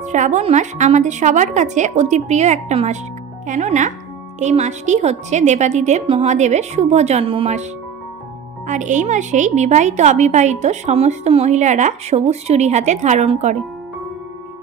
শ্রাবণ মাস আমাদের সবার কাছে অতি প্রিয় একটা মাস, কেননা এই মাসটি হচ্ছে দেবাদিদেব মহাদেবের শুভ জন্ম মাস। আর এই মাসেই বিবাহিত অবিবাহিত সমস্ত মহিলারা সবুজ চুড়ি হাতে ধারণ করে।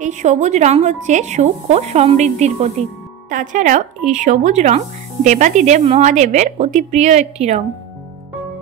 এই সবুজ রং হচ্ছে সুখ ও সমৃদ্ধির প্রতীক। তাছাড়াও এই সবুজ রং দেবাদিদেব মহাদেবের অতি প্রিয় একটি রং,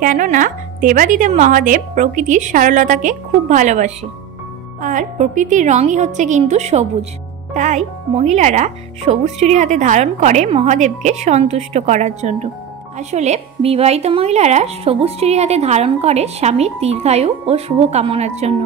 কেননা দেবাদিদেব মহাদেব প্রকৃতির সরলতাকে খুব ভালোবাসে। আর প্রকৃতির রঙই হচ্ছে কিন্তু সবুজ, তাই মহিলারা সবুজ চুড়ি হাতে ধারণ করে মহাদেবকে সন্তুষ্ট করার জন্য। আসলে বিবাহিত মহিলারা সবুজ চুড়ি হাতে ধারণ করে স্বামীর দীর্ঘায়ু ও শুভ কামনার জন্য।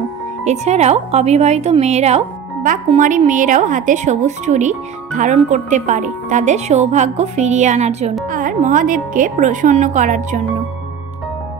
এছাড়াও অবিবাহিত মেয়েরাও বা কুমারী মেয়েরাও হাতে সবুজ চুড়ি ধারণ করতে পারে তাদের সৌভাগ্য ফিরিয়ে আনার জন্য আর মহাদেবকে প্রসন্ন করার জন্য।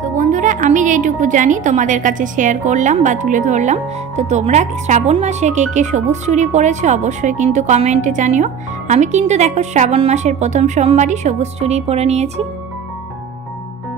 তো বন্ধুরা, আমি যেটুকু জানি তোমাদের কাছে শেয়ার করলাম বা তুলে ধরলাম। তো তোমরা শ্রাবণ মাসে কে কে সবুজ চুড়ি পরেছো অবশ্যই কিন্তু কমেন্টে জানিও। আমি কিন্তু দেখো শ্রাবণ মাসের প্রথম সোমবারই সবুজ চুড়ি পরে নিয়েছি।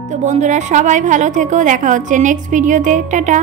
তো বন্ধুরা, সবাই ভালো থেকো, দেখা হচ্ছে নেক্সট ভিডিওতে। টাটা।